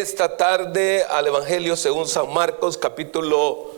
esta tarde al Evangelio según San Marcos, capítulo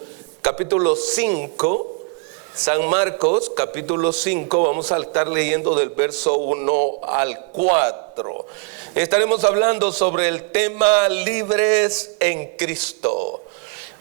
5. San Marcos, capítulo 5, vamos a estar leyendo del verso 1 al 4. Estaremos hablando sobre el tema libres en Cristo.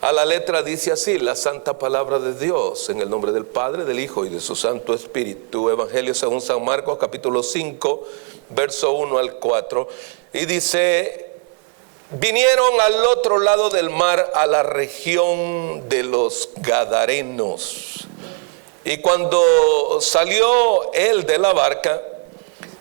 A la letra dice así, la santa palabra de Dios, en el nombre del Padre, del Hijo y de su Santo Espíritu. Evangelio según San Marcos, capítulo 5, verso 1 al 4. Y dice: vinieron al otro lado del mar, a la región de los Gadarenos. Y cuando salió él de la barca,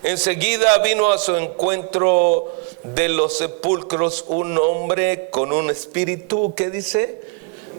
enseguida vino a su encuentro de los sepulcros un hombre con un espíritu, ¿qué dice?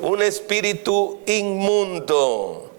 Un espíritu inmundo,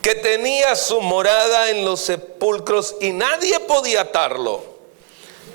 que tenía su morada en los sepulcros y nadie podía atarlo,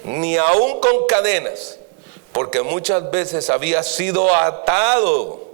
ni aun con cadenas, porque muchas veces había sido atado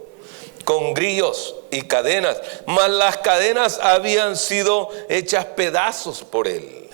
con grillos y cadenas, mas las cadenas habían sido hechas pedazos por él,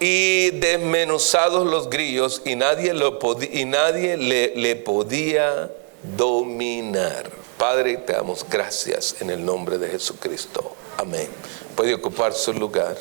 y desmenuzados los grillos, y nadie le podía dominar. Padre, te damos gracias en el nombre de Jesucristo. Amén. Puede ocupar su lugar.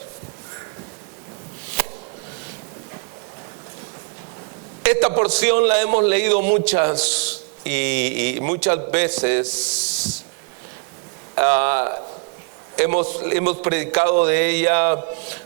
Esta porción la hemos leído muchas y muchas veces hemos predicado de ella.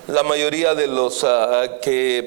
La mayoría de los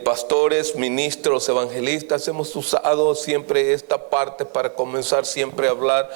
pastores, ministros, evangelistas hemos usado siempre esta parte para comenzar siempre a hablar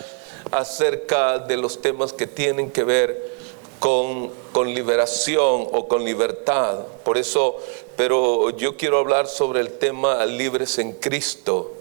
acerca de los temas que tienen que ver con liberación o con libertad. Por eso, pero yo quiero hablar sobre el tema libres en Cristo,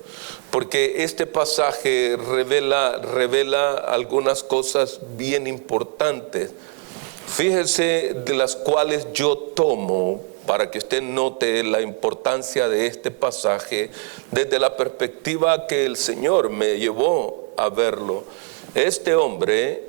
porque este pasaje revela algunas cosas bien importantes. Fíjese, de las cuales yo tomo para que usted note la importancia de este pasaje desde la perspectiva que el Señor me llevó a verlo. Este hombre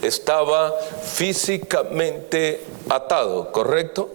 estaba físicamente atado, ¿correcto?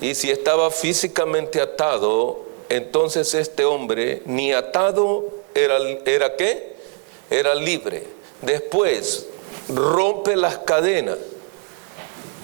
Y si estaba físicamente atado, entonces este hombre ni atado era ¿qué? Era libre. Después rompe las cadenas.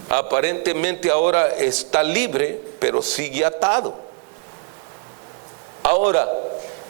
Aparentemente ahora está libre, pero sigue atado. Ahora,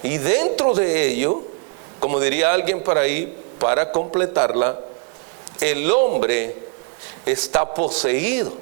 y dentro de ello, como diría alguien por ahí, para completarla, el hombre está poseído.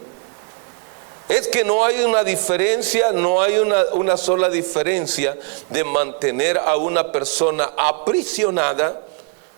Es que no hay una diferencia, no hay una sola diferencia de mantener a una persona aprisionada,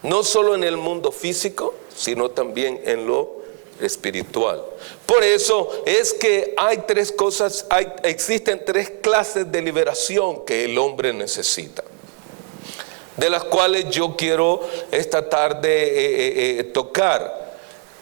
no solo en el mundo físico, sino también en lo espiritual. Por eso es que hay tres cosas, existen tres clases de liberación que el hombre necesita, de las cuales yo quiero esta tarde tocar.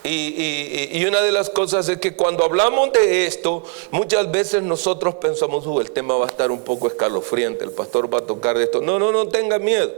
Y una de las cosas es que cuando hablamos de esto, muchas veces nosotros pensamos, el tema va a estar un poco escalofriante, el pastor va a tocar de esto. No tenga miedo.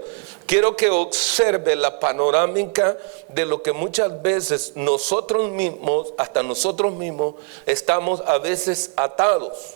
Quiero que observe la panorámica de lo que muchas veces nosotros mismos, hasta nosotros mismos, estamos a veces atados.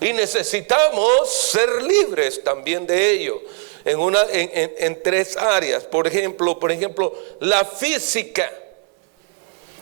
Y necesitamos ser libres también de ello. En tres áreas. Por ejemplo, la física.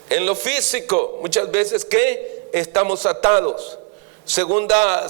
En lo físico, muchas veces que estamos atados. Segunda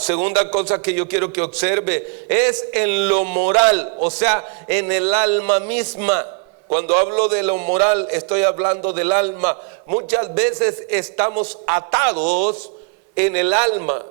cosa que yo quiero que observe es en lo moral, o sea, en el alma misma. Cuando hablo de lo moral, estoy hablando del alma. Muchas veces estamos atados en el alma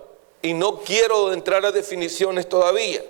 y no quiero entrar a definiciones todavía.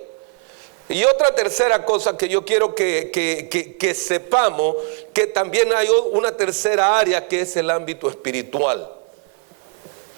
Y otra tercera cosa que yo quiero que sepamos, que también hay una tercera área que es el ámbito espiritual.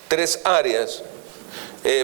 Tres áreas.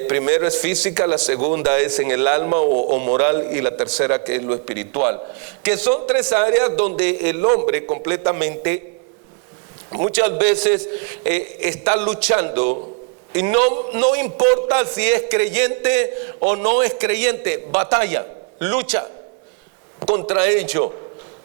Primero es física, la segunda es en el alma o moral, y la tercera que es lo espiritual. Que son tres áreas donde el hombre completamente muchas veces está luchando. Y no importa si es creyente o no es creyente, batalla. Lucha contra ello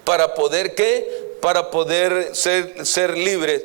para poder ¿qué? Para poder ser libres.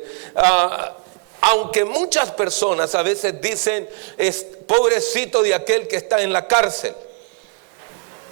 Aunque muchas personas a veces dicen, es pobrecito de aquel que está en la cárcel.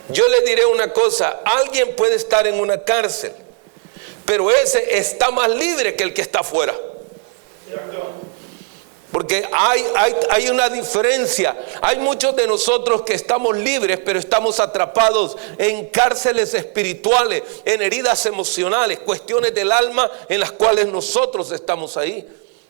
Yo le diré una cosa, alguien puede estar en una cárcel, pero ese está más libre que el que está afuera. Porque hay una diferencia. Hay muchos de nosotros que estamos libres, pero estamos atrapados en cárceles espirituales, en heridas emocionales, cuestiones del alma en las cuales nosotros estamos ahí.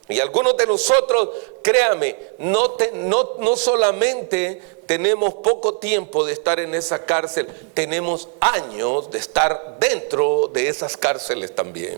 Y algunos de nosotros, créame, no solamente tenemos poco tiempo de estar en esa cárcel, tenemos años de estar dentro de esas cárceles también.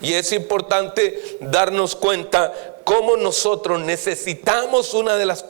Y es importante darnos cuenta cómo nosotros necesitamos una de las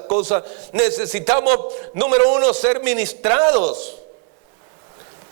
cosas, necesitamos, número uno, ser ministrados.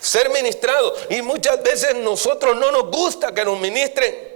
Ser ministrados. Y muchas veces nosotros no nos gusta que nos ministren.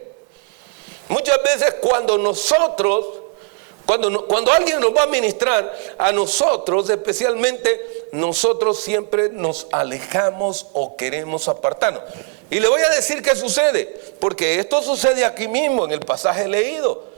Muchas veces cuando alguien nos va a ministrar, a nosotros especialmente, nosotros siempre nos alejamos o queremos apartarnos. Y le voy a decir qué sucede, porque esto sucede aquí mismo en el pasaje leído.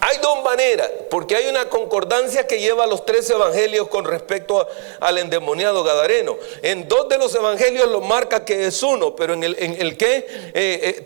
Hay dos maneras, porque hay una concordancia que lleva a los 3 evangelios con respecto al endemoniado gadareno. En 2 de los evangelios lo marca que es uno, pero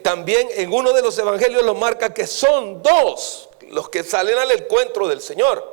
también en uno de los evangelios lo marca que son 2 los que salen al encuentro del Señor.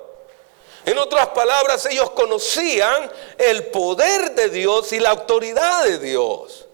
En otras palabras, ellos conocían el poder de Dios y la autoridad de Dios.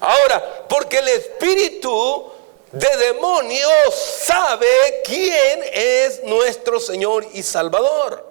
Ahora, porque el espíritu de demonios sabe quién es nuestro Señor y Salvador.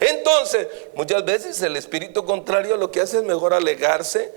Entonces, muchas veces el espíritu contrario lo que hace es mejor alejarse,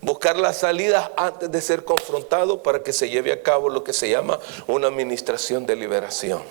buscar las salidas antes de ser confrontado para que se lleve a cabo lo que se llama una administración de liberación.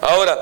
Ahora,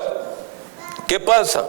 ¿qué pasa?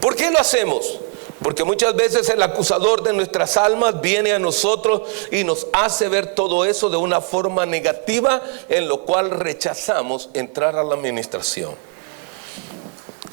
¿Por qué lo hacemos? Porque muchas veces el acusador de nuestras almas viene a nosotros y nos hace ver todo eso de una forma negativa, en lo cual rechazamos entrar a la administración.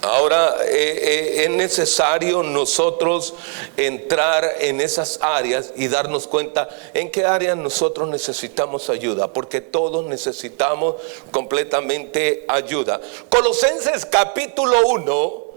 Ahora es necesario nosotros entrar en esas áreas y darnos cuenta en qué áreas nosotros necesitamos ayuda, porque todos necesitamos completamente ayuda. Colosenses capítulo 1,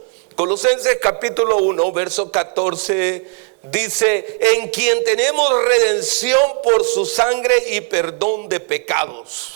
verso 14, dice: en quien tenemos redención por su sangre y perdón de pecados.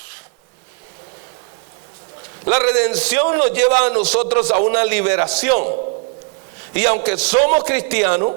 La redención nos lleva a nosotros a una liberación. Y aunque somos cristianos,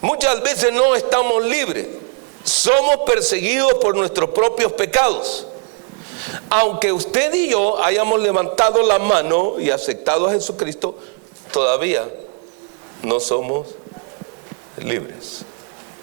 muchas veces no estamos libres. Somos perseguidos por nuestros propios pecados. Aunque usted y yo hayamos levantado la mano y aceptado a Jesucristo, todavía no somos libres.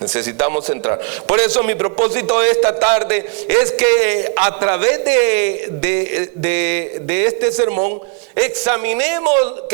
Necesitamos entrar. Por eso mi propósito esta tarde es que a través de este sermón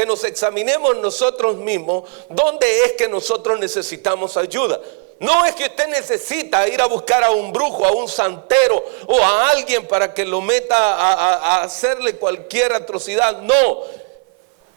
nos examinemos nosotros mismos dónde es que nosotros necesitamos ayuda. No es que usted necesita ir a buscar a un brujo, a un santero o a alguien para que lo meta a hacerle cualquier atrocidad. No.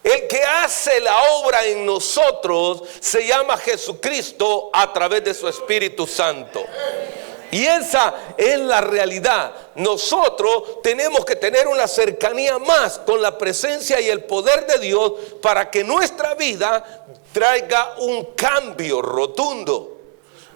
El que hace la obra en nosotros se llama Jesucristo a través de su Espíritu Santo. Y esa es la realidad. Nosotros tenemos que tener una cercanía más con la presencia y el poder de Dios para que nuestra vida traiga un cambio rotundo.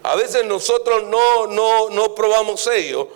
A veces nosotros no probamos ello.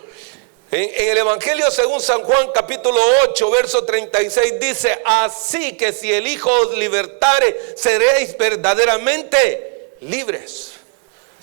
En el Evangelio según San Juan capítulo 8 verso 36 dice: así que si el Hijo os libertare, seréis verdaderamente libres.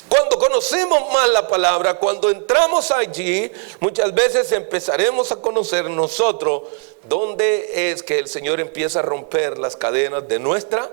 Cuando conocemos más la palabra, cuando entramos allí, muchas veces empezaremos a conocer nosotros dónde es que el Señor empieza a romper las cadenas de nuestra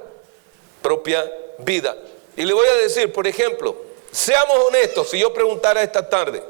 propia vida. Y le voy a decir, por ejemplo, seamos honestos. Si yo preguntara esta tarde,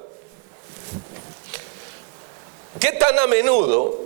¿qué tan a menudo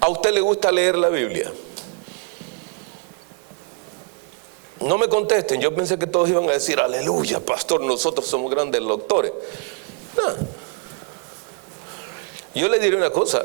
a usted le gusta leer la Biblia? No me contesten. Yo pensé que todos iban a decir: aleluya, pastor, nosotros somos grandes lectores. No. Yo le diré una cosa.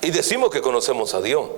Y decimos que conocemos a Dios.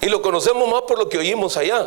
Y lo conocemos más por lo que oímos allá,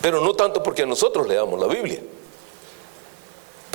pero no tanto porque nosotros leamos la Biblia.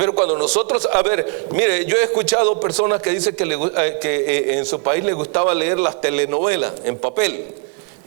Pero cuando nosotros, a ver, mire, yo he escuchado personas que dicen que en su país les gustaba leer las telenovelas en papel,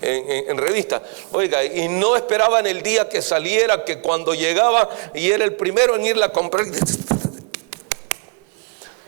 en revista. Oiga, y no esperaban el día que saliera, que cuando llegaba y era el primero en irla a comprar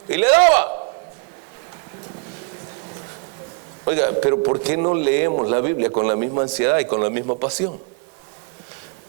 y le daba. Oiga, pero ¿por qué no leemos la Biblia con la misma ansiedad y con la misma pasión?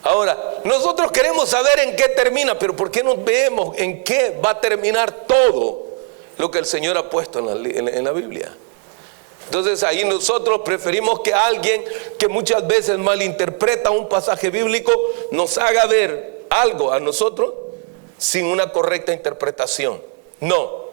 Ahora, nosotros queremos saber en qué termina, pero ¿por qué no vemos en qué va a terminar todo lo que el Señor ha puesto en la Biblia? Entonces ahí nosotros preferimos que alguien que muchas veces malinterpreta un pasaje bíblico nos haga ver algo a nosotros sin una correcta interpretación. No,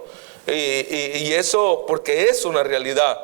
y eso porque es una realidad.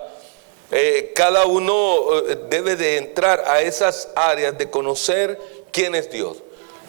Cada uno debe de entrar a esas áreas de conocer quién es Dios.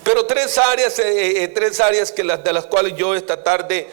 Pero tres áreas que de las cuales yo esta tarde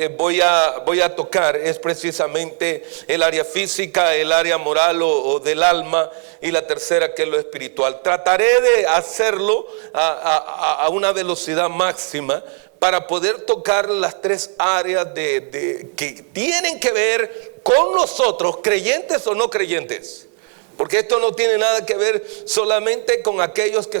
voy a tocar es precisamente el área física, el área moral o del alma, y la tercera, que es lo espiritual. Trataré de hacerlo a una velocidad máxima para poder tocar las tres áreas que tienen que ver con nosotros, creyentes o no creyentes. Porque esto no tiene nada que ver solamente con aquellos que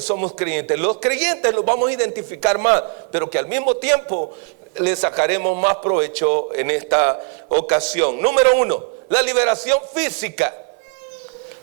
somos creyentes. Los creyentes los vamos a identificar más, pero que al mismo tiempo les sacaremos más provecho en esta ocasión. Número 1, la liberación física.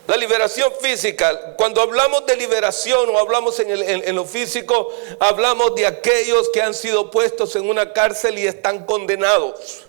La liberación física. Cuando hablamos de liberación o hablamos en lo físico, hablamos de aquellos que han sido puestos en una cárcel y están condenados.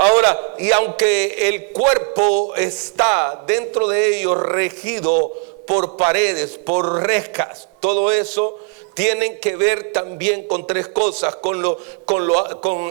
Ahora, y aunque el cuerpo está dentro de ellos regido por paredes, por rejas, todo eso tienen que ver también con tres cosas, con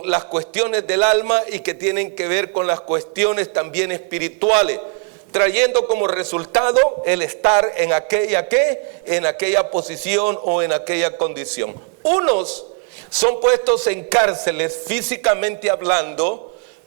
las cuestiones del alma y que tienen que ver con las cuestiones también espirituales, trayendo como resultado el estar en aquella posición o en aquella condición. Unos son puestos en cárceles físicamente hablando,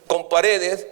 con paredes,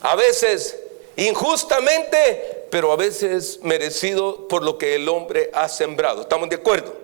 a veces injustamente, pero a veces merecido por lo que el hombre ha sembrado. ¿Estamos de acuerdo?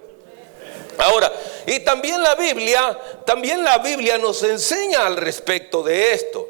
Ahora, y también la Biblia nos enseña al respecto de esto.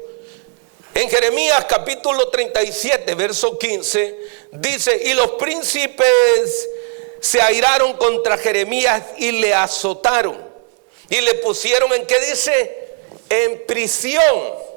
En Jeremías capítulo 37, verso 15, dice: y los príncipes se airaron contra Jeremías y le azotaron y le pusieron, ¿en qué dice? En prisión.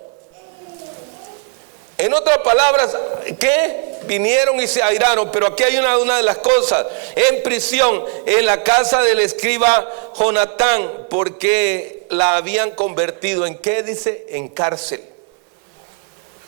En otras palabras, ¿qué? Vinieron y se airaron, pero aquí hay una de las cosas: en prisión, en la casa del escriba Jonatán, porque la habían convertido en, ¿qué dice? En cárcel.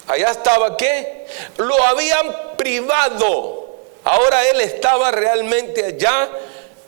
Allá estaba, ¿qué? Lo habían privado. Ahora él estaba realmente allá,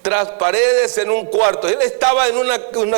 tras paredes, en un cuarto. Él estaba en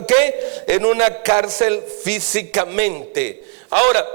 ¿qué? En una cárcel físicamente. Ahora,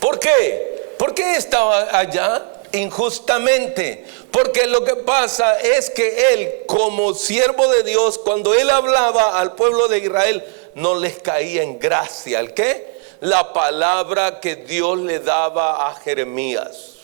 ¿por qué? ¿Por qué estaba allá? Injustamente. Porque lo que pasa es que él, como siervo de Dios, cuando él hablaba al pueblo de Israel, no les caía en gracia. ¿El qué? La palabra que Dios le daba a Jeremías.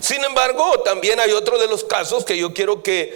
Sin embargo, también hay otro de los casos que yo quiero que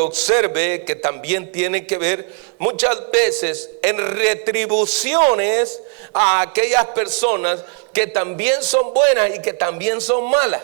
observe, que también tiene que ver muchas veces en retribuciones a aquellas personas que también son buenas y que también son malas.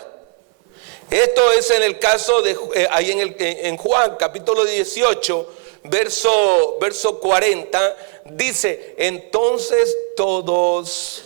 Esto es en el caso de ahí en Juan capítulo 18, verso 40, dice: entonces todos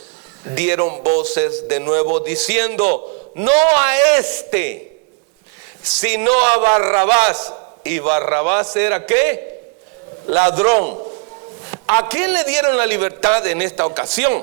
dieron voces de nuevo diciendo: no a este, sino a Barrabás. Y Barrabás era, ¿qué? Ladrón. ¿A quién le dieron la libertad en esta ocasión?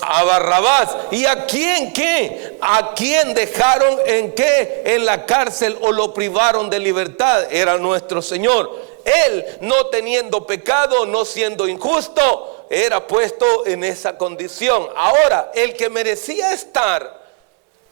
A Barrabás. ¿Y a quién qué? ¿A quién dejaron en qué? En la cárcel, o lo privaron de libertad. Era nuestro Señor. Él, no teniendo pecado, no siendo injusto, era puesto en esa condición. Ahora, el que merecía estar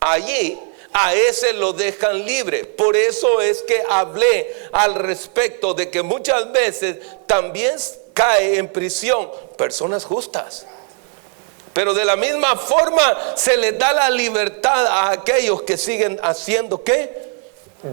allí, a ese lo dejan libre. Por eso es que hablé al respecto de que muchas veces también cae en prisión personas justas, pero de la misma forma se les da la libertad a aquellos que siguen haciendo, ¿qué?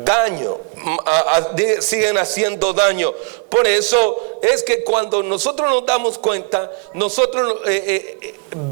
daño, siguen haciendo daño. Por eso es que cuando nosotros nos damos cuenta, nosotros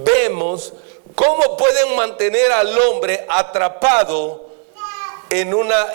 vemos cómo pueden mantener al hombre atrapado en una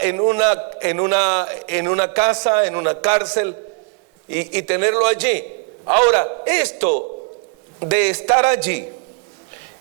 casa, en una cárcel, y tenerlo allí. Ahora, esto de estar allí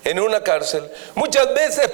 en una cárcel muchas veces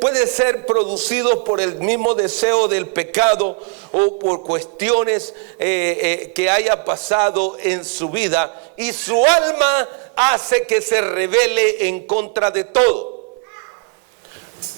puede ser producido por el mismo deseo del pecado o por cuestiones que haya pasado en su vida, y su alma hace que se rebele en contra de todo.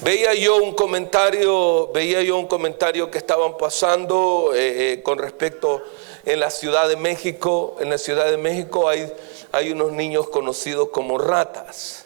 Veía yo un comentario que estaban pasando con respecto en la Ciudad de México. En la Ciudad de México hay unos niños conocidos como ratas.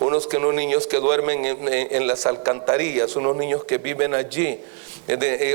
Unos niños que duermen en las alcantarillas, unos niños que viven allí,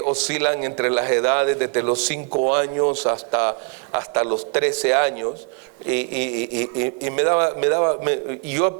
oscilan entre las edades desde los 5 años hasta los 13 años. Y yo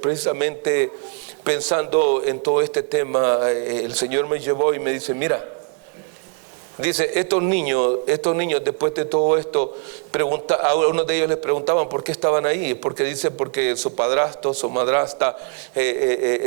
precisamente pensando en todo este tema, el Señor me llevó y me dice: mira, dice, estos niños después de todo esto, a uno de ellos les preguntaban por qué estaban ahí, porque su padrastro, su madrastra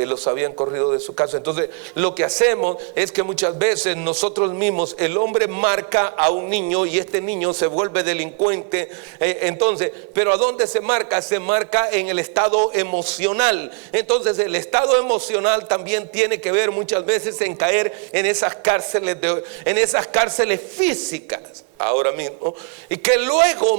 los habían corrido de su casa. Entonces lo que hacemos es que muchas veces nosotros mismos, el hombre marca a un niño y este niño se vuelve delincuente. Entonces, pero ¿a dónde se marca? Se marca en el estado emocional. Entonces el estado emocional también tiene que ver muchas veces en caer en esas cárceles físicas ahora mismo, y que luego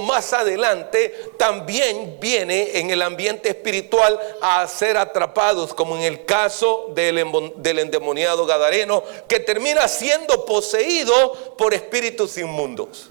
más adelante también viene en el ambiente espiritual a ser atrapados, como en el caso del endemoniado gadareno, que termina siendo poseído por espíritus inmundos.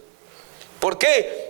¿Por qué?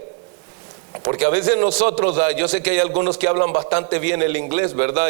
Porque a veces nosotros, yo sé que hay algunos que hablan bastante bien el inglés, ¿verdad?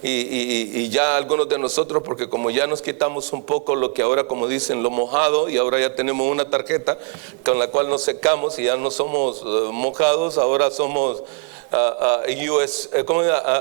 Y ya algunos de nosotros, porque como ya nos quitamos un poco lo que ahora, como dicen, lo mojado, y ahora ya tenemos una tarjeta con la cual nos secamos y ya no somos mojados, ahora somos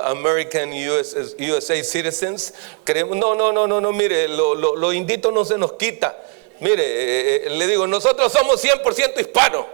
American USA citizens. Creemos, no, mire, lo indito no se nos quita. Mire, le digo, nosotros somos 100% hispanos.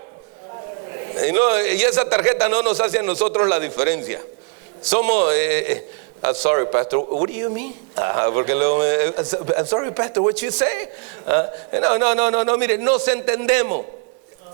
Y esa tarjeta no nos hace a nosotros la diferencia. Somos, sorry, pastor, what do you mean? Porque luego, I'm sorry, pastor, what you say? No, mire, nos entendemos.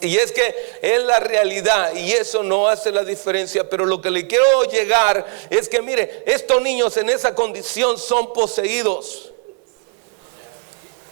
Y es que es la realidad y eso no hace la diferencia. Pero lo que le quiero llegar es que, mire, estos niños en esa condición son poseídos.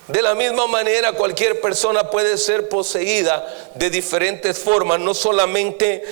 De la misma manera, cualquier persona puede ser poseída de diferentes formas, no solamente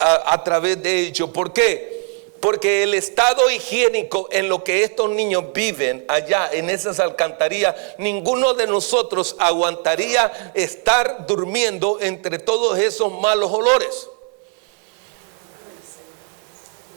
a través de ello. ¿Por qué? Porque el estado higiénico en lo que estos niños viven allá en esas alcantarillas, ninguno de nosotros aguantaría estar durmiendo entre todos esos malos olores.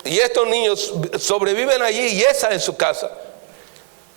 Y estos niños sobreviven allí, y esa es su casa.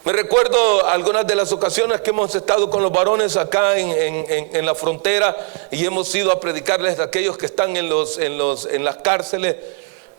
Me recuerdo algunas de las ocasiones que hemos estado con los varones acá en la frontera, y hemos ido a predicarles a aquellos que están en las cárceles.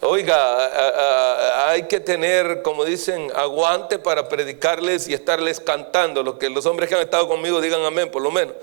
Oiga, hay que tener, como dicen, aguante para predicarles y estarles cantando. Los hombres que han estado conmigo digan amén, por lo menos.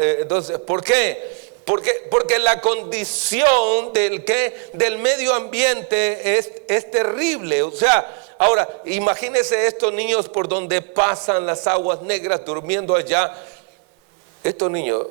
Entonces, ¿por qué? Porque la condición del medio ambiente es terrible. O sea, ahora, imagínense estos niños por donde pasan las aguas negras durmiendo allá. Estos niños,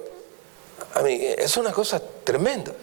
es una cosa tremenda.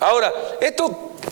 Ahora,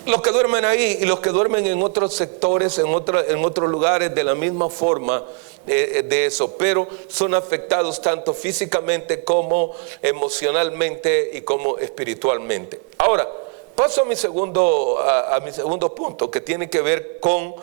los que duermen ahí y los que duermen en otros sectores, en otros lugares, de la misma forma de eso, pero son afectados tanto físicamente como emocionalmente y como espiritualmente. Ahora, paso a mi segundo punto, que tiene que ver con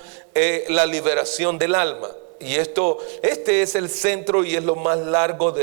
la liberación del alma. Y este es el centro y es lo más largo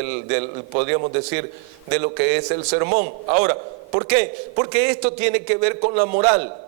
podríamos decir, de lo que es el sermón. Ahora, ¿por qué? Porque esto tiene que ver con la moral.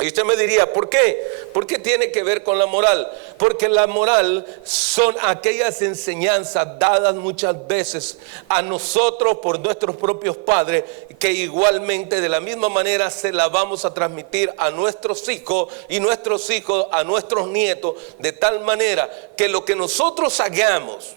Y usted me diría, ¿por qué? ¿Por qué tiene que ver con la moral? Porque la moral son aquellas enseñanzas dadas muchas veces a nosotros por nuestros propios padres, que igualmente de la misma manera se la vamos a transmitir a nuestros hijos y nuestros hijos a nuestros nietos, de tal manera que lo que nosotros hagamos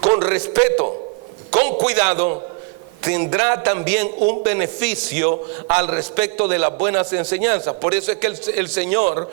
con respeto, con cuidado, tendrá también un beneficio al respecto de las buenas enseñanzas. Por eso es que el Señor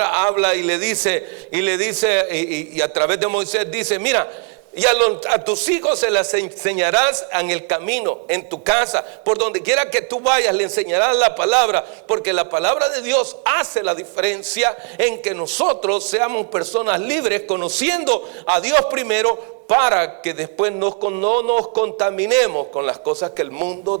habla y le dice y a través de Moisés dice, mira, y a tus hijos se las enseñarás en el camino, en tu casa, por donde quiera que tú vayas, le enseñarás la palabra, porque la palabra de Dios hace la diferencia en que nosotros seamos personas libres, conociendo a Dios primero, para que después no nos contaminemos con las cosas que el mundo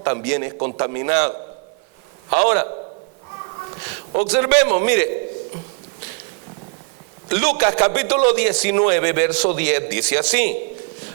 también es contaminado. Ahora, observemos, mire, Lucas capítulo 19, verso 10 dice así: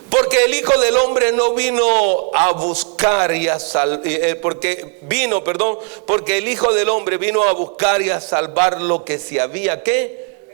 porque el Hijo del Hombre no vino a buscar y a porque el Hijo del Hombre vino a buscar y a salvar lo que se había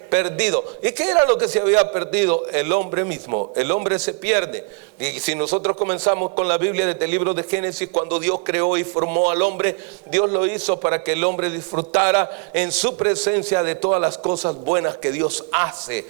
perdido. ¿Y qué era lo que se había perdido? El hombre mismo. El hombre se pierde. Y si nosotros comenzamos con la Biblia desde el libro de Génesis, cuando Dios creó y formó al hombre, Dios lo hizo para que el hombre disfrutara en su presencia de todas las cosas buenas que Dios hace.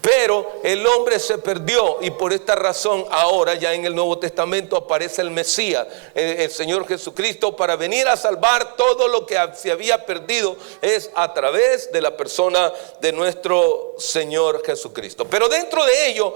Pero el hombre se perdió, y por esta razón ahora ya en el Nuevo Testamento aparece el Mesías, el Señor Jesucristo, para venir a salvar todo lo que se había perdido. Es a través de la persona de nuestro Señor Jesucristo. Pero dentro de ello,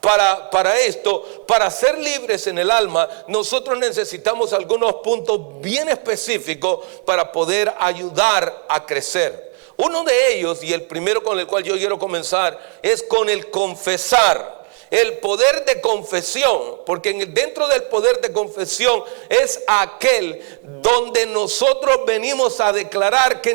para ser libres en el alma, nosotros necesitamos algunos puntos bien específicos para poder ayudar a crecer. Uno de ellos, y el primero con el cual yo quiero comenzar, es con el confesar, el poder de confesión, porque dentro del poder de confesión es aquel donde nosotros venimos a declarar que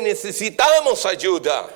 necesitamos ayuda.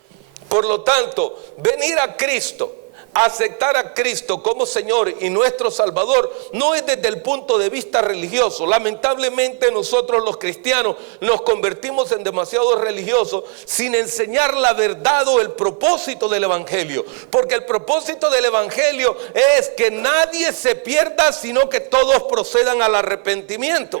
Por lo tanto, venir a Cristo, aceptar a Cristo como Señor y nuestro Salvador, no es desde el punto de vista religioso. Lamentablemente nosotros los cristianos nos convertimos en demasiado religiosos sin enseñar la verdad o el propósito del Evangelio, porque el propósito del Evangelio es que nadie se pierda, sino que todos procedan al arrepentimiento.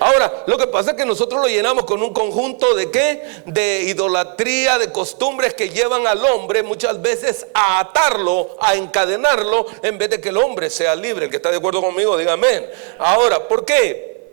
Ahora, lo que pasa es que nosotros lo llenamos con un conjunto de ¿qué? De idolatría, de costumbres que llevan al hombre muchas veces a atarlo, a encadenarlo, en vez de que el hombre sea libre. El que está de acuerdo conmigo, diga amén. Ahora, ¿por qué?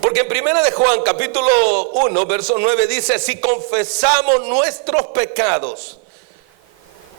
Porque en 1 de Juan capítulo 1, verso 9 dice: si confesamos nuestros pecados,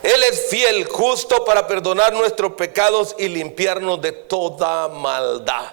Él es fiel, justo para perdonar nuestros pecados y limpiarnos de toda maldad.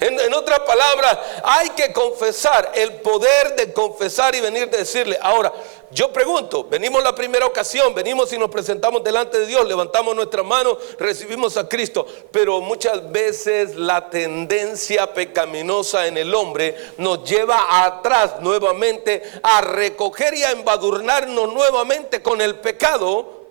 En otras palabras, hay que confesar, el poder de confesar y venir a decirle. Ahora, yo pregunto, venimos la primera ocasión, venimos y nos presentamos delante de Dios, levantamos nuestras manos, recibimos a Cristo, pero muchas veces la tendencia pecaminosa en el hombre nos lleva atrás nuevamente a recoger y a embadurnarnos nuevamente con el pecado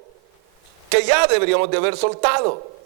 que ya deberíamos de haber soltado.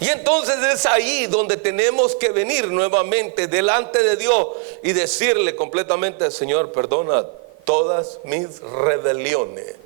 Y entonces es ahí donde tenemos que venir nuevamente delante de Dios y decirle completamente: Señor, perdona todas mis rebeliones.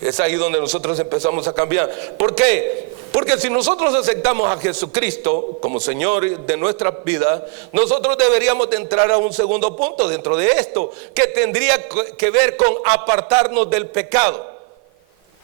Es ahí donde nosotros empezamos a cambiar. ¿Por qué? Porque si nosotros aceptamos a Jesucristo como Señor de nuestra vida, nosotros deberíamos de entrar a un segundo punto dentro de esto, que tendría que ver con apartarnos del pecado.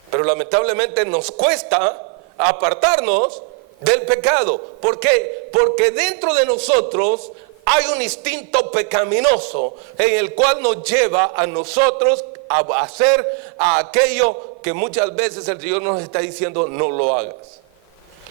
Pero lamentablemente nos cuesta apartarnos del pecado. ¿Por qué? Porque dentro de nosotros hay un instinto pecaminoso en el cual nos lleva a nosotros a hacer aquello que muchas veces el Señor nos está diciendo: no lo hagas.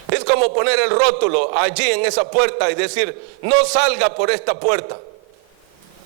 Es como poner el rótulo allí en esa puerta y decir: no salga por esta puerta.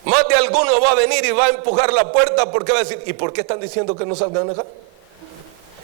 Más de alguno va a venir y va a empujar la puerta porque va a decir: ¿y por qué están diciendo que no salgan acá?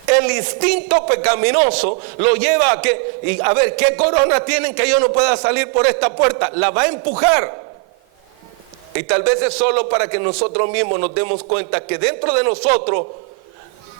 El instinto pecaminoso lo lleva a que, y a ver, ¿qué corona tienen que yo no pueda salir por esta puerta? La va a empujar. Y tal vez es solo para que nosotros mismos nos demos cuenta que dentro de nosotros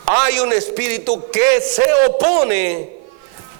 hay un espíritu que se opone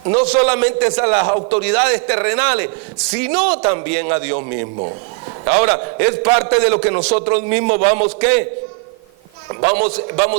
no solamente a las autoridades terrenales, sino también a Dios mismo. Ahora, es parte de lo que nosotros mismos vamos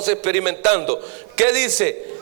experimentando. ¿Qué dice?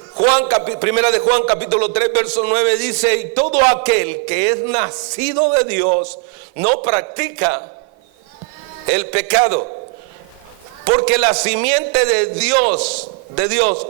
Primera de Juan capítulo 3 verso 9 dice: y todo aquel que es nacido de Dios no practica el pecado, porque la simiente de Dios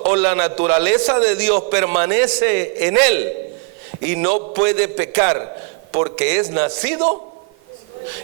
o la naturaleza de Dios permanece en él y no puede pecar porque es nacido.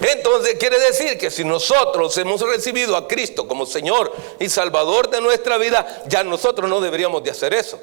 Entonces quiere decir que si nosotros hemos recibido a Cristo como Señor y Salvador de nuestra vida, ya nosotros no deberíamos de hacer eso.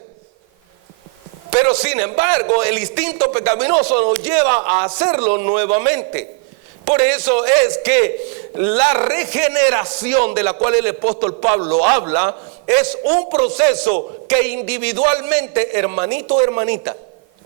Pero sin embargo, el instinto pecaminoso nos lleva a hacerlo nuevamente. Por eso es que la regeneración de la cual el apóstol Pablo habla es un proceso que individualmente, hermanito o hermanita,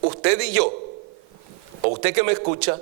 usted y yo, o usted que me escucha,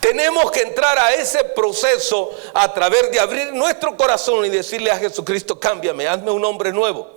tenemos que entrar a ese proceso a través de abrir nuestro corazón y decirle a Jesucristo: cámbiame, hazme un hombre nuevo.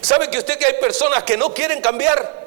¿Sabe que usted que hay personas que no quieren cambiar?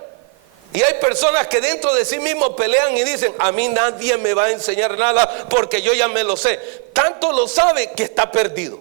Y hay personas que dentro de sí mismos pelean y dicen: a mí nadie me va a enseñar nada porque yo ya me lo sé. Tanto lo sabe que está perdido.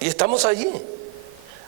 Y estamos allí.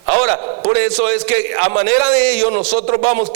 Ahora, por eso es que a manera de ello nosotros vamos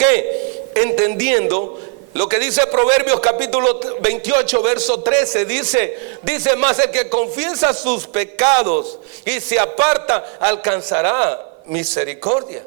entendiendo lo que dice Proverbios capítulo 28 verso 13. Dice más: el que confiesa sus pecados y se aparta alcanzará misericordia.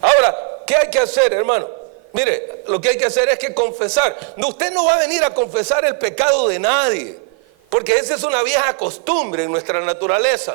Ahora, ¿qué hay que hacer, hermano? Mire, lo que hay que hacer es que confesar. Usted no va a venir a confesar el pecado de nadie, porque esa es una vieja costumbre en nuestra naturaleza.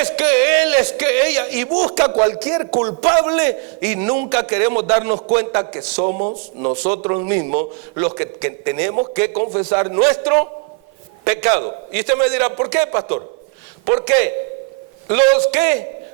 Es que él, es que ella, y busca cualquier culpable, y nunca queremos darnos cuenta que somos nosotros mismos los que tenemos que confesar nuestro pecado. Y usted me dirá: ¿por qué, pastor? Porque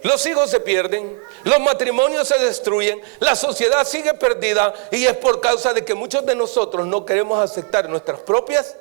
los hijos se pierden, los matrimonios se destruyen, la sociedad sigue perdida, y es por causa de que muchos de nosotros no queremos aceptar nuestras propias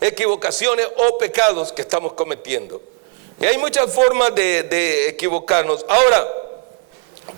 equivocaciones o pecados que estamos cometiendo. Y hay muchas formas de equivocarnos. Ahora,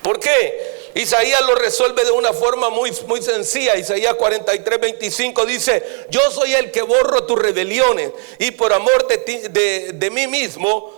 ¿por qué? Isaías lo resuelve de una forma muy sencilla. Isaías 43, 25 dice: yo soy el que borro tus rebeliones, y por amor de mí mismo,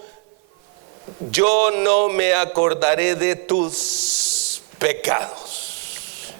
yo no me acordaré de tus pecados.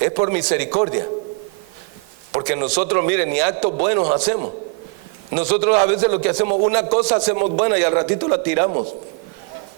Es por misericordia. Porque nosotros, miren, ni actos buenos hacemos. Nosotros a veces lo que hacemos, una cosa hacemos buena y al ratito la tiramos,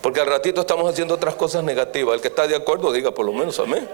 porque al ratito estamos haciendo otras cosas negativas. El que está de acuerdo diga por lo menos amén.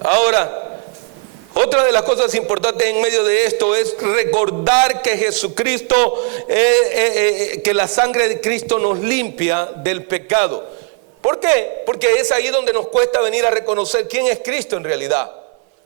Ahora, otra de las cosas importantes en medio de esto es recordar que Jesucristo, que la sangre de Cristo nos limpia del pecado. ¿Por qué? Porque es ahí donde nos cuesta venir a reconocer quién es Cristo en realidad.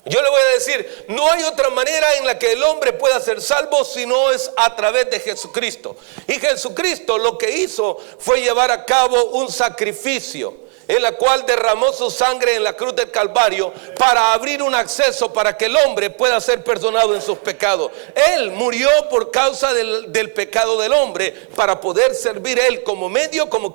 Yo le voy a decir: no hay otra manera en la que el hombre pueda ser salvo si no es a través de Jesucristo. Y Jesucristo lo que hizo fue llevar a cabo un sacrificio, en la cual derramó su sangre en la cruz del Calvario para abrir un acceso para que el hombre pueda ser perdonado en sus pecados. Él murió por causa del pecado del hombre, para poder servir él como medio, como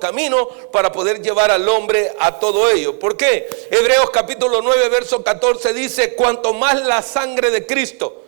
camino, para poder llevar al hombre a todo ello. ¿Por qué? Hebreos capítulo 9 verso 14 dice: cuanto más la sangre de Cristo,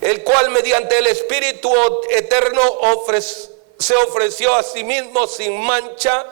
el cual mediante el Espíritu eterno se ofreció a sí mismo sin mancha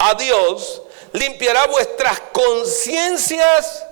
a Dios, limpiará vuestras conciencias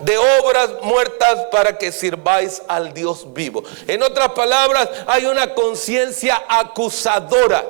de obras muertas para que sirváis al Dios vivo. En otras palabras, hay una conciencia acusadora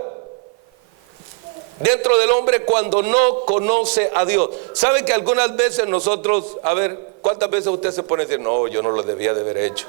dentro del hombre cuando no conoce a Dios. ¿Sabe que algunas veces nosotros, a ver, cuántas veces usted se pone a decir: no, yo no lo debía de haber hecho?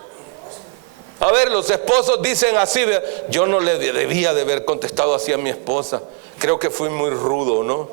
A ver, los esposos dicen así: yo no le debía de haber contestado así a mi esposa, creo que fui muy rudo, ¿no?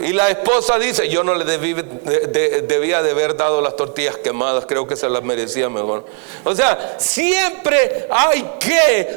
Y la esposa dice: yo no le debía de haber dado las tortillas quemadas, creo que se las merecía mejor. O sea, siempre hay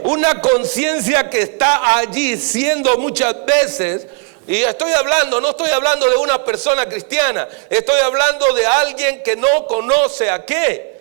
una conciencia que está allí, siendo muchas veces, y no estoy hablando de una persona cristiana, estoy hablando de alguien que no conoce a qué.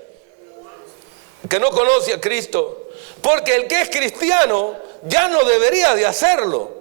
Que no conoce a Cristo. Porque el que es cristiano ya no debería de hacerlo.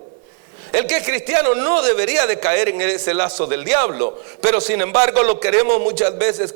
El que es cristiano no debería de caer en ese lazo del diablo. Pero sin embargo lo queremos muchas veces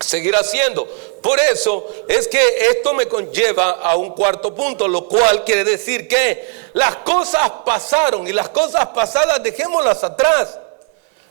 seguir haciendo. Por eso es que esto me conlleva a un cuarto punto, lo cual quiere decir que las cosas pasaron y las cosas pasadas dejémoslas atrás.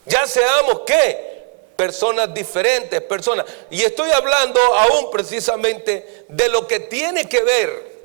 Ya seamos ¿qué? Personas diferentes, personas. Y estoy hablando aún precisamente de lo que tiene que ver,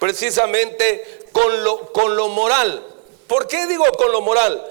precisamente con lo moral. ¿Por qué digo con lo moral?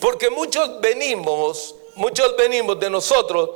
Porque muchos venimos de nosotros,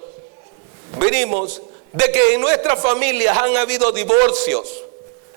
venimos de que en nuestras familias han habido divorcios,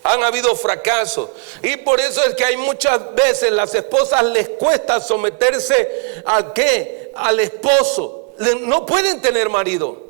han habido fracasos, y por eso es que hay muchas veces las esposas les cuesta someterse ¿a qué? Al esposo. No pueden tener marido.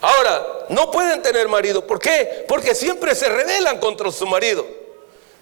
Ahora, no pueden tener marido. ¿Por qué? Porque siempre se rebelan contra su marido.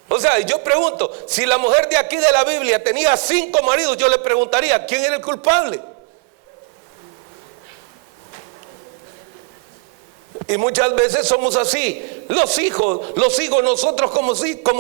O sea, yo pregunto, si la mujer de aquí de la Biblia tenía 5 maridos, yo le preguntaría, ¿quién era el culpable? Y muchas veces somos así. Los hijos, nosotros como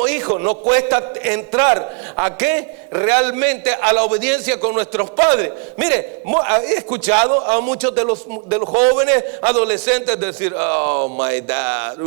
hijos, nos cuesta entrar ¿a qué? Realmente a la obediencia con nuestros padres. Mire, he escuchado a muchos de los jóvenes adolescentes decir, oh, my dad,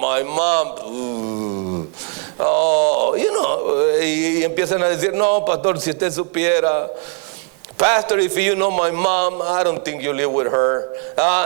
my mom, oh, you know, y empiezan a decir, no, pastor, si usted supiera, pastor, if you know my mom, I don't think you live with her.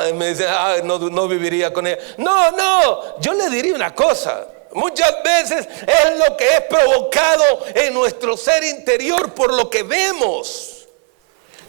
Y me dicen, no viviría con ella. No, yo le diría una cosa. Muchas veces es lo que es provocado en nuestro ser interior por lo que vemos.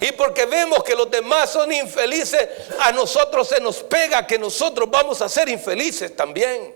Y porque vemos que los demás son infelices, a nosotros se nos pega que nosotros vamos a ser infelices también.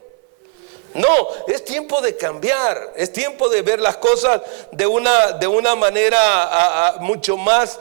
No, es tiempo de cambiar, es tiempo de ver las cosas de una manera mucho más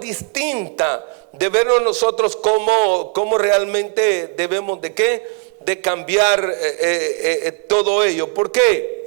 distinta, de vernos nosotros como realmente debemos de cambiar todo ello. ¿Por qué?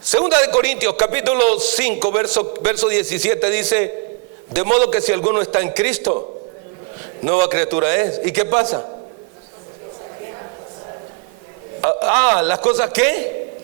Segunda de Corintios capítulo 5 verso 17 dice, de modo que si alguno está en Cristo, nueva criatura es. ¿Y qué pasa? Las cosas ¿qué?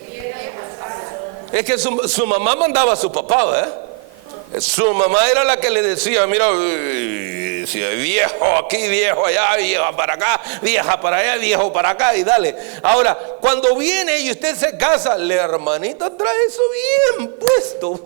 Es que su mamá mandaba a su papá, ¿verdad? Su mamá era la que le decía, mira, si es viejo aquí, viejo allá, vieja para acá, vieja para allá, viejo para acá, y dale. Ahora, cuando viene y usted se casa, la hermanita trae eso bien puesto.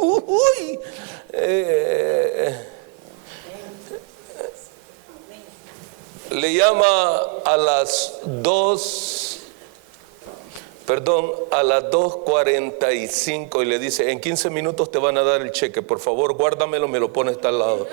Le llama a las 2:45 y le dice, en 15 minutos te van a dar el cheque, por favor guárdamelo, me lo pones al lado.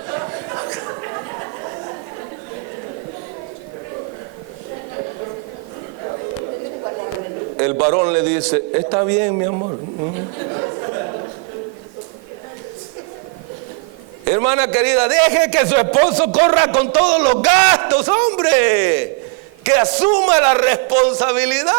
El varón le dice, está bien, mi amor. Hermana querida, deje que su esposo corra con todos los gastos, hombre, que asuma la responsabilidad.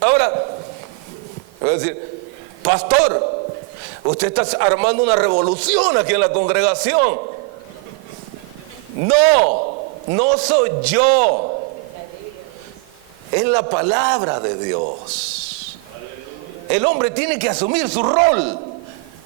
Ahora, voy a decir, pastor, usted está armando una revolución aquí en la congregación. No soy yo, es la palabra de Dios. El hombre tiene que asumir su rol.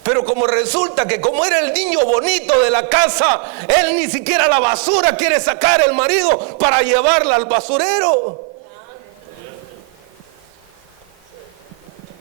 Pero como resulta que como era el niño bonito de la casa, él ni siquiera la basura quiere sacar el marido para llevarla al basurero.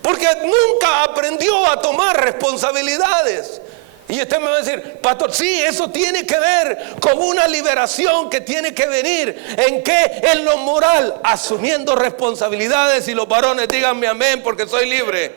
Porque nunca aprendió a tomar responsabilidades. Y usted me va a decir, pastor, sí, eso tiene que ver con una liberación que tiene que venir. ¿En qué? En lo moral, asumiendo responsabilidades. Y los varones díganme amén, porque soy libre.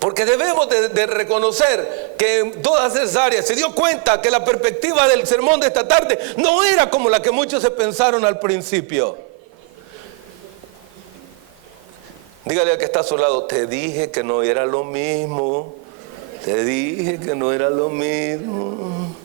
Porque debemos de reconocer que en todas esas áreas se dio cuenta que la perspectiva del sermón de esta tarde no era como la que muchos se pensaron al principio. Dígale al que está a su lado, te dije que no era lo mismo. Te dije que no era lo mismo.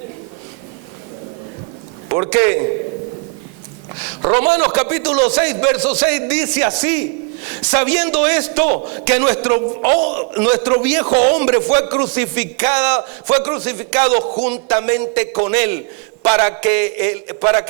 ¿Por qué? Romanos capítulo 6, verso 6 dice así. Sabiendo esto, que nuestro viejo hombre fue crucificado juntamente con él, para que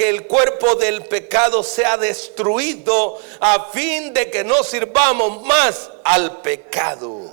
el cuerpo del pecado sea destruido, a fin de que no sirvamos más al pecado.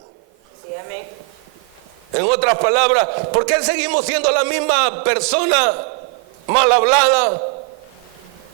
Sí, amén. En otras palabras, ¿por qué seguimos siendo la misma persona mal hablada,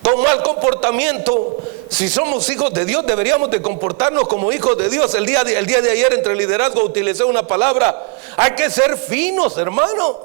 con mal comportamiento? Si somos hijos de Dios, deberíamos de comportarnos como hijos de Dios. El día de ayer, entre liderazgo, utilicé una palabra: hay que ser finos, hermano.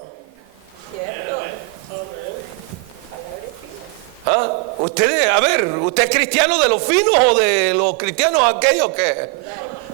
Cierto. ¿Ah? ¿Usted es cristiano de los finos o de los cristianos aquellos que...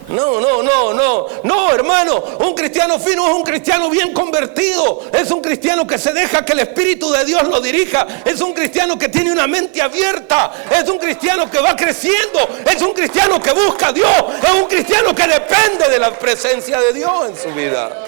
No, hermano, un cristiano fino es un cristiano bien convertido, es un cristiano que se deja que el Espíritu de Dios lo dirija, es un cristiano que tiene una mente abierta, es un cristiano que va creciendo, es un cristiano que busca a Dios, es un cristiano que depende de la presencia de Dios en su vida.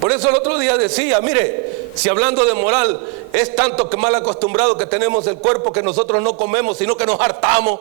Por eso el otro día decía, mire, si hablando de moral, es tanto que mal acostumbrado que tenemos el cuerpo que nosotros no comemos, sino que nos hartamos.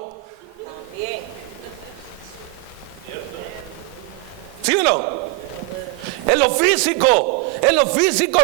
También. ¿Sí o no? En lo físico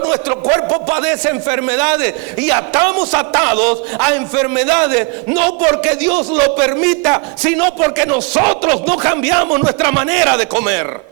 nuestro cuerpo padece enfermedades y estamos atados a enfermedades, no porque Dios lo permita, sino porque nosotros no cambiamos nuestra manera de comer.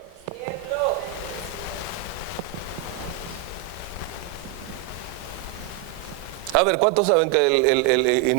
A ver, ¿cuántos saben que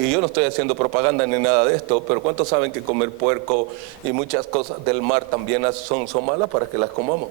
y yo no estoy haciendo propaganda ni nada de esto, pero cuántos saben que comer puerco y muchas cosas del mar también son malas para que las comamos?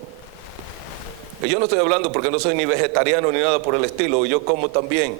Y yo no estoy hablando porque no soy ni vegetariano ni nada por el estilo, yo como también.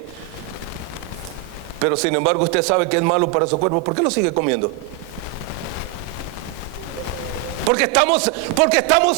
Pero sin embargo usted sabe que es malo para su cuerpo, ¿por qué lo sigue comiendo? Porque estamos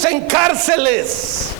en cárceles.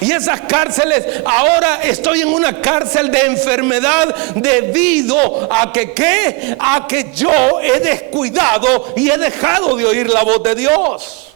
Y esas cárceles, ahora estoy en una cárcel de enfermedad debido a que yo he descuidado y he dejado de oír la voz de Dios.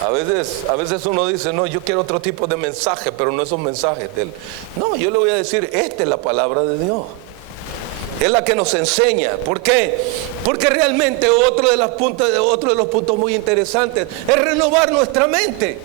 A veces uno dice, no, yo quiero otro tipo de mensaje, pero no esos mensajes de él. No, yo le voy a decir, esta es la palabra de Dios. Es la que nos enseña. ¿Por qué? Porque realmente otro de los puntos muy interesantes es renovar nuestra mente.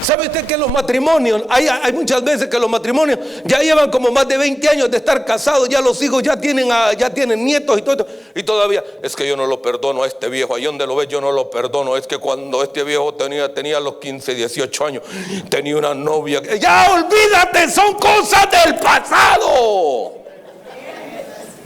¿Sabe usted que los matrimonios, hay muchas veces que los matrimonios ya llevan como más de 20 años de estar casados, ya los hijos ya tienen nietos y todo esto, y todavía, es que yo no lo perdono a este viejo, ahí donde lo ves yo no lo perdono, es que cuando este viejo tenía los 15, 18 años, tenía una novia, ya olvídate, son cosas del pasado.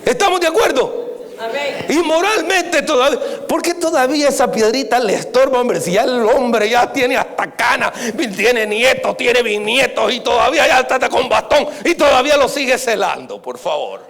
¿Estamos de acuerdo? Amén. Y moralmente todavía, ¿por qué todavía esa piedrita le estorba, hombre? Si ya el hombre ya tiene hasta cana, tiene nietos, tiene bisnietos y todavía ya está con bastón y todavía lo sigue celando, por favor.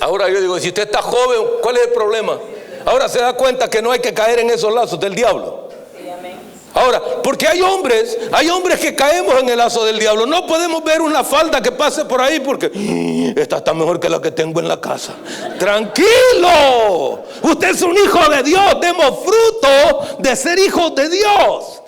Ahora yo digo, si usted está joven, ¿cuál es el problema? Ahora se da cuenta que no hay que caer en esos lazos del diablo. Ahora, porque hay hombres que caemos en el lazo del diablo. No podemos ver una falda que pase por ahí porque esta está mejor que la que tengo en la casa. Tranquilo, usted es un hijo de Dios. Demos fruto de ser hijos de Dios.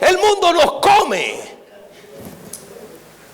El mundo nos come.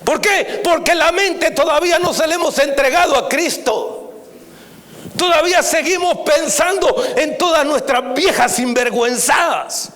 ¿Por qué? Porque la mente todavía no se la hemos entregado a Cristo. Todavía seguimos pensando en todas nuestras viejas sinvergüenzadas.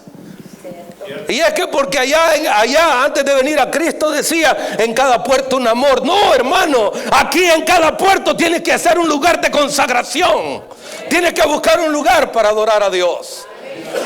Y es que porque allá antes de venir a Cristo decía, en cada puerto un amor. No, hermano, aquí en cada puerto tienes que hacer un lugar de consagración. Tienes que buscar un lugar para adorar a Dios.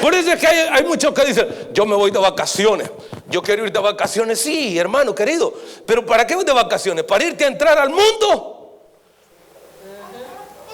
Por eso es que hay muchos que dicen, yo me voy de vacaciones, yo quiero ir de vacaciones. Sí, hermano querido, pero ¿para qué vas de vacaciones? ¿Para irte a entrar al mundo?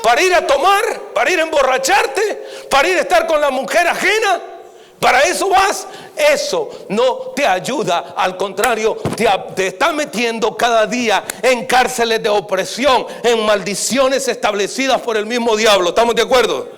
¿Para ir a tomar? ¿Para ir a emborracharte? ¿Para ir a estar con la mujer ajena? ¿Para eso vas? Eso no te ayuda, al contrario, te está metiendo cada día en cárceles de opresión, en maldiciones establecidas por el mismo diablo. ¿Estamos de acuerdo?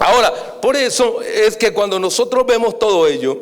Ahora, por eso es que cuando nosotros vemos todo ello,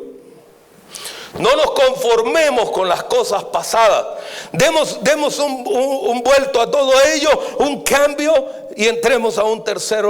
no nos conformemos con las cosas pasadas. Demos un vuelto a todo ello, un cambio, y entremos a un tercer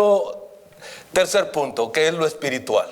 punto, que es lo espiritual.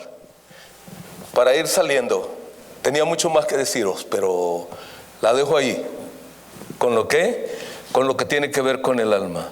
para ir saliendo, tenía mucho más que deciros, pero la dejo ahí. ¿Con lo que? Con lo que tiene que ver con el alma.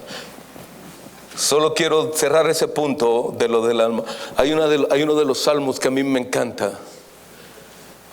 Solo quiero cerrar ese punto de lo del alma. Hay uno de los salmos que a mí me encanta,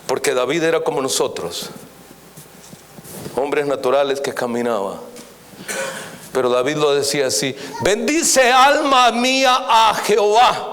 porque David era como nosotros, hombres naturales que caminaban. Pero David lo decía así: bendice alma mía a Jehová,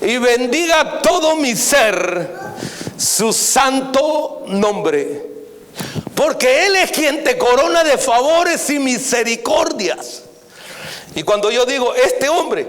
y bendiga todo mi ser su santo nombre, porque Él es quien te corona de favores y misericordias. Y cuando yo digo, este hombre,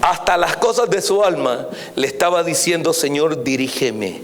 hasta las cosas de su alma le estaba diciendo: Señor, dirígeme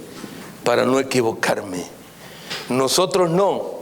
para no equivocarme. Nosotros no.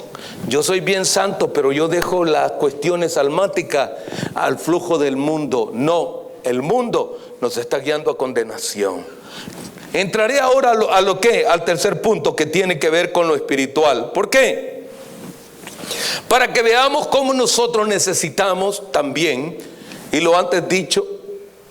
Yo soy bien santo, pero yo dejo las cuestiones almáticas al flujo del mundo. No, el mundo nos está guiando a condenación. Entraré ahora al tercer punto, que tiene que ver con lo espiritual. ¿Por qué? Para que veamos cómo nosotros necesitamos también, y lo antes dicho,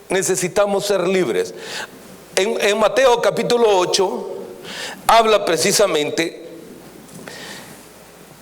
necesitamos ser libres. En Mateo capítulo 8 habla precisamente,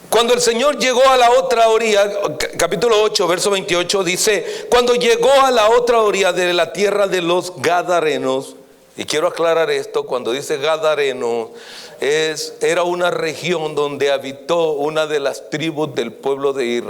cuando el Señor llegó a la otra orilla, capítulo 8, verso 28, dice: cuando llegó a la otra orilla de la tierra de los Gadarenos. Y quiero aclarar esto: cuando dice Gadareno, era una región donde habitó una de las tribus del pueblo de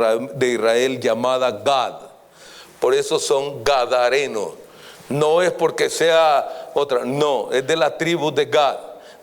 Israel llamada Gad. Por eso son Gadarenos. No es porque sea otra, no, es de la tribu de Gad,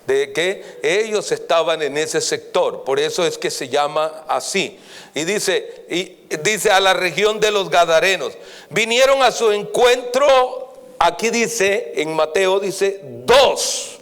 de que ellos estaban en ese sector. Por eso es que se llama así. Y dice a la región de los Gadarenos. Vinieron a su encuentro. Aquí dice, en Mateo dice 2.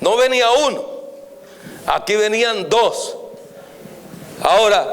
No venía uno. Aquí venían 2. Ahora,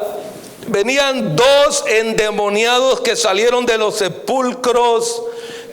venían 2 endemoniados que salieron de los sepulcros,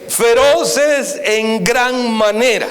feroces en gran manera,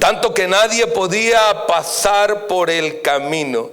tanto que nadie podía pasar por el camino,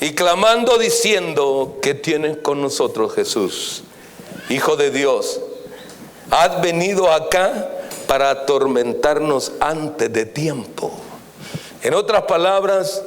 y clamando diciendo: ¿qué tienes con nosotros, Jesús, Hijo de Dios? ¿Has venido acá para atormentarnos antes de tiempo? En otras palabras,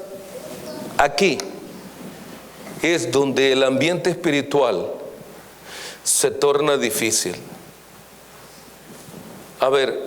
aquí es donde el ambiente espiritual se torna difícil. A ver,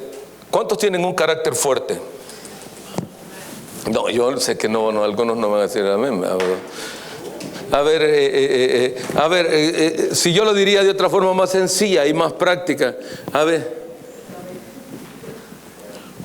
¿cuántos tienen un carácter fuerte? No, yo sé que no, algunos no van a decir amén. A ver, si yo lo diría de otra forma más sencilla y más práctica. A ver,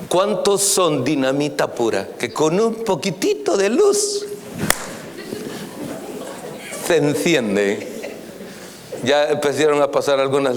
¿cuántos son dinamita pura que con un poquitito de luz se enciende? Ya empezaron a pasar algunas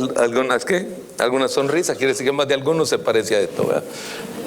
sonrisas. Quiere decir que más de algunos se parece a esto, ¿verdad?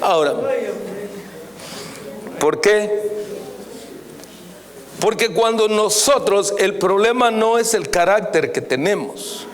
Ahora, ¿por qué? Porque cuando nosotros, el problema no es el carácter que tenemos,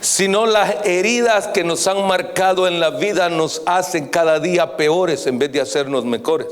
sino las heridas que nos han marcado en la vida nos hacen cada día peores en vez de hacernos mejores.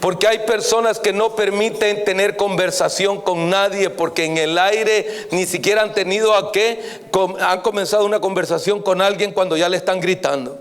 Porque hay personas que no permiten tener conversación con nadie, porque en el aire ni siquiera han tenido han comenzado una conversación con alguien cuando ya le están gritando.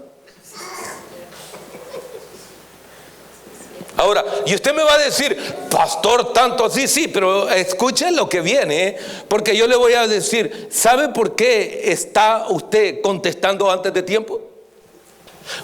Ahora, y usted me va a decir: pastor, tanto así, sí, pero escuchen lo que viene, porque yo le voy a decir: ¿sabe por qué está usted contestando antes de tiempo?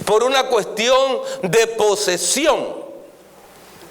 Por una cuestión de posesión,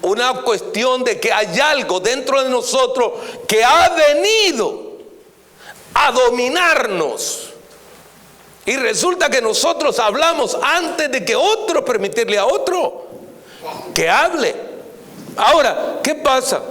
una cuestión de que hay algo dentro de nosotros que ha venido a dominarnos. Y resulta que nosotros hablamos antes de que otro, permitirle a otro que hable. Ahora, ¿qué pasa?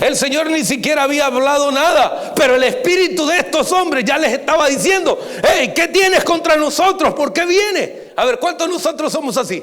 El Señor ni siquiera había hablado nada, pero el espíritu de estos hombres ya les estaba diciendo: hey, ¿qué tienes contra nosotros? ¿Por qué viene? A ver, ¿cuántos de nosotros somos así?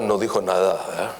No dijo nada, ¿verdad?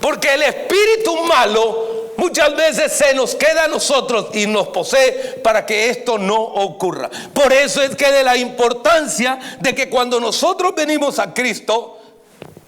Porque el espíritu malo muchas veces se nos queda a nosotros y nos posee para que esto no ocurra. Por eso es que de la importancia de que cuando nosotros venimos a Cristo,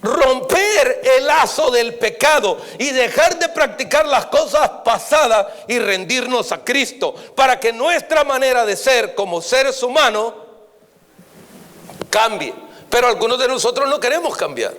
romper el lazo del pecado y dejar de practicar las cosas pasadas y rendirnos a Cristo, para que nuestra manera de ser como seres humanos cambie. Pero algunos de nosotros no queremos cambiar.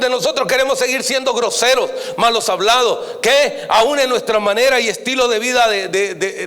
De nosotros queremos seguir siendo groseros, malos hablados, que aún en nuestra manera y estilo de vida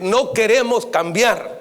no queremos cambiar.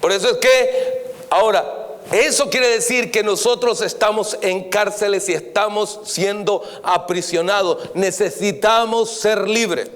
Por eso es que ahora, eso quiere decir que nosotros estamos en cárceles y estamos siendo aprisionados. Necesitamos ser libres.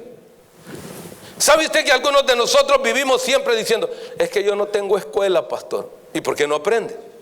¿Sabe usted que algunos de nosotros vivimos siempre diciendo: es que yo no tengo escuela, pastor? ¿Y por qué no aprende?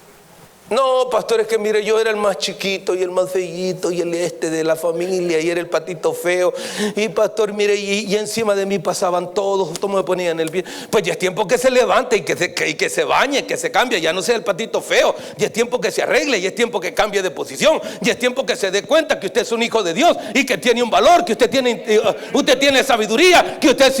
No, pastor, es que mire, yo era el más chiquito y el más feíto y el de la familia y era el patito feo. Y pastor, mire, y encima de mí pasaban todos me ponían el pie. Pues ya es tiempo que se levante y que se bañe, que se cambie, ya no sea el patito feo. Ya es tiempo que se arregle, ya es tiempo que cambie de posición. Ya es tiempo que se dé cuenta que usted es un hijo de Dios y que tiene un valor, que usted tiene sabiduría, que usted es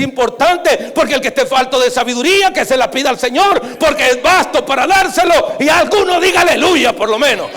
importante. Porque el que esté falto de sabiduría, que se la pida al Señor, porque es vasto para dárselo. Y alguno dígale aleluya, por lo menos.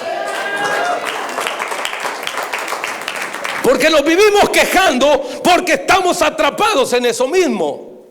Porque nos vivimos quejando porque estamos atrapados en eso mismo.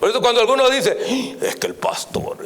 Por eso cuando alguno dice: es que el pastor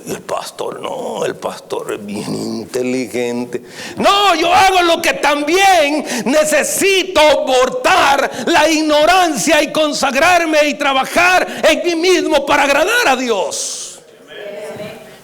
es bien inteligente. No, yo hago lo que también necesito abortar la ignorancia y consagrarme y trabajar en mí mismo para agradar a Dios.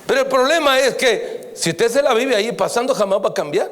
Pero el problema es que si usted se la vive ahí pasando, jamás va a cambiar.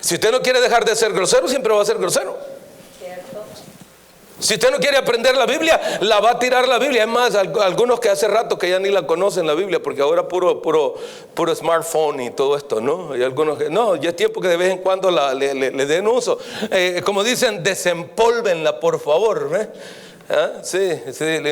Si usted no quiere dejar de ser grosero, siempre va a ser grosero. Si usted no quiere aprender la Biblia, la va a tirar la Biblia. Es más, algunos que hace rato que ya ni la conocen la Biblia, porque ahora puro smartphone y todo esto, ¿no? Y algunos que no, ya es tiempo que de vez en cuando le den uso. Como dicen, desempólvenla, por favor, ¿eh? Sí,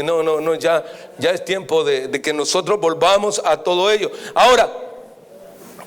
no, ya es tiempo de que nosotros volvamos a todo ello. Ahora,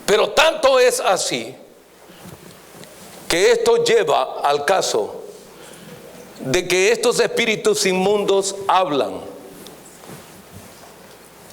pero tanto es así que esto lleva al caso de que estos espíritus inmundos hablan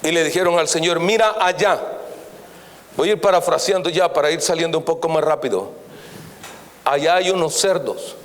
y le dijeron al Señor: mira allá. Voy a ir parafraseando ya para ir saliendo un poco más rápido. Allá hay unos cerdos.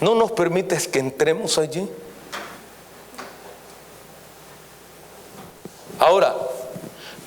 ¿No nos permites que entremos allí? Ahora,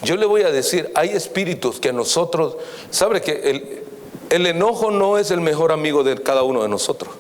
yo le voy a decir, hay espíritus que nosotros, ¿sabe que el enojo no es el mejor amigo de cada uno de nosotros?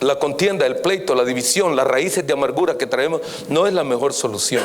La contienda, el pleito, la división, las raíces de amargura que traemos no es la mejor solución.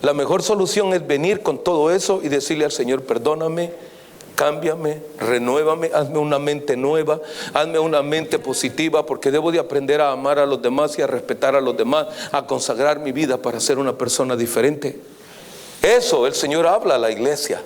La mejor solución es venir con todo eso y decirle al Señor: perdóname, cámbiame, renuévame, hazme una mente nueva, hazme una mente positiva, porque debo de aprender a amar a los demás y a respetar a los demás, a consagrar mi vida para ser una persona diferente. Eso el Señor habla a la iglesia.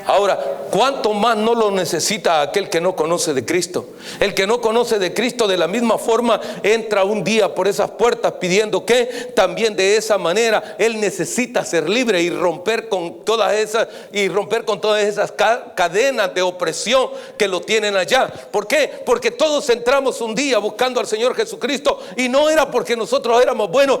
Ahora, ¿cuánto más no lo necesita aquel que no conoce de Cristo? El que no conoce de Cristo de la misma forma entra un día por esas puertas pidiendo que también de esa manera él necesita ser libre y romper con todas esas cadenas de opresión que lo tienen allá. ¿Por qué? Porque todos entramos un día buscando al Señor Jesucristo y no era porque nosotros éramos buenos,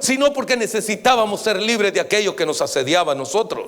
sino porque necesitábamos ser libres de aquello que nos asediaba a nosotros.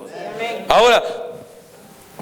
Ahora,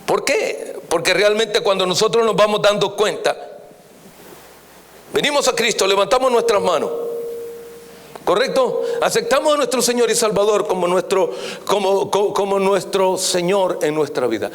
¿por qué? Porque realmente cuando nosotros nos vamos dando cuenta, venimos a Cristo, levantamos nuestras manos, ¿correcto? Aceptamos a nuestro Señor y Salvador como nuestro Señor en nuestra vida.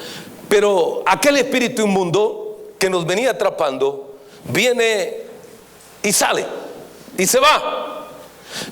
Pero aquel espíritu inmundo que nos venía atrapando viene y sale y se va.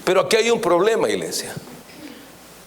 Pero aquí hay un problema, iglesia.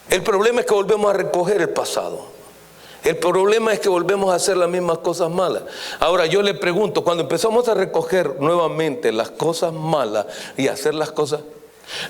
El problema es que volvemos a recoger el pasado. El problema es que volvemos a hacer las mismas cosas malas. Ahora yo le pregunto, cuando empezamos a recoger nuevamente las cosas malas y hacer las cosas,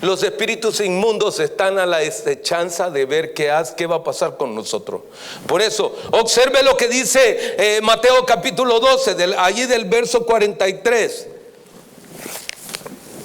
los espíritus inmundos están a la acechanza de ver qué va a pasar con nosotros. Por eso, observe lo que dice Mateo capítulo 12, allí del verso 43.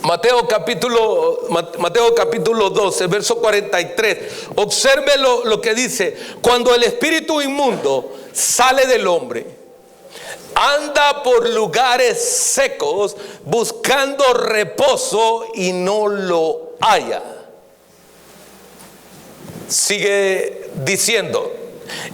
Mateo capítulo 12, verso 43. Observe lo que dice: cuando el espíritu inmundo sale del hombre, anda por lugares secos buscando reposo y no lo halla. Sigue diciendo,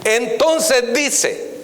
Entonces dice: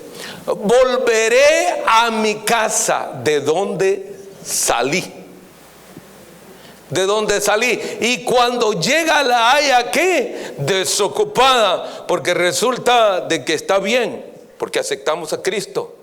volveré a mi casa de donde salí. De donde salí. Y cuando llega la haya, ¿qué? Desocupada. Porque resulta de que está bien, porque aceptamos a Cristo.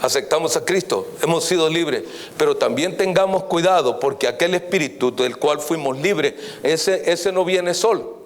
Aceptamos a Cristo, hemos sido libres. Pero también tengamos cuidado, porque aquel espíritu del cual fuimos libres, ese no viene solo.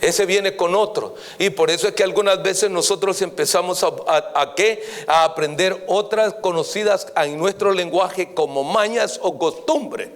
Ese viene con otro. Y por eso es que algunas veces nosotros empezamos a aprender otras conocidas en nuestro lenguaje como mañas o costumbres.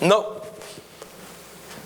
No.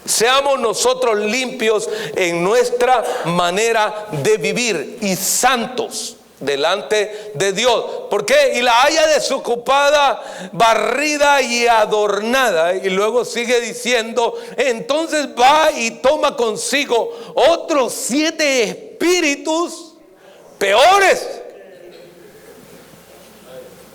Seamos nosotros limpios en nuestra manera de vivir y santos delante de Dios. ¿Por qué? Y la haya desocupada, barrida y adornada. Y luego sigue diciendo: entonces va y toma consigo otros 7 espíritus peores.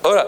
Ahora,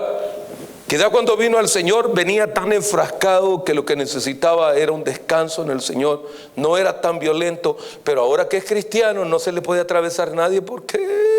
quizá cuando vino al Señor venía tan enfrascado que lo que necesitaba era un descanso en el Señor. No era tan violento, pero ahora que es cristiano no se le puede atravesar nadie, porque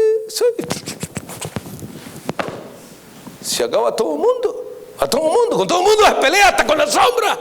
se acaba a todo mundo. A todo mundo, con todo el mundo las pelea, hasta con la sombra.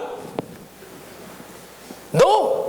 No,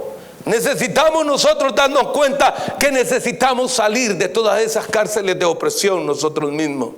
necesitamos nosotros darnos cuenta que necesitamos salir de todas esas cárceles de opresión nosotros mismos.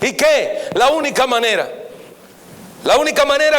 ¿Y qué? La única manera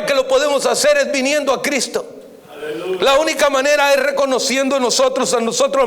que lo podemos hacer es viniendo a Cristo. Aleluya. La única manera es reconociendo a nosotros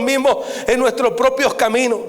mismos en nuestros propios caminos.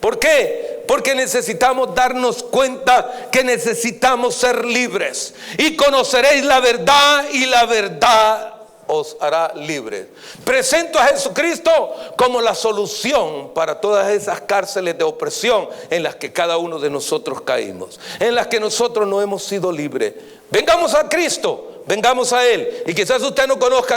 ¿Por qué? Porque necesitamos darnos cuenta que necesitamos ser libres. Y conoceréis la verdad, y la verdad os hará libres. Presento a Jesucristo como la solución para todas esas cárceles de opresión en las que cada uno de nosotros caímos, en las que nosotros no hemos sido libres. Vengamos a Cristo, vengamos a Él. Y quizás usted no conozca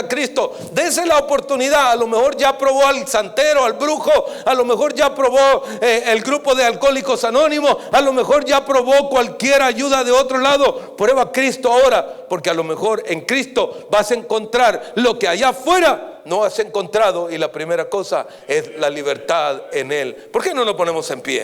a Cristo, dése la oportunidad. A lo mejor ya probó al santero, al brujo, a lo mejor ya probó el grupo de Alcohólicos Anónimos, a lo mejor ya probó cualquier ayuda de otro lado. Prueba a Cristo ahora, porque a lo mejor en Cristo vas a encontrar lo que allá afuera no has encontrado. Y la primera cosa es la libertad en Él. ¿Por qué no nos ponemos en pie?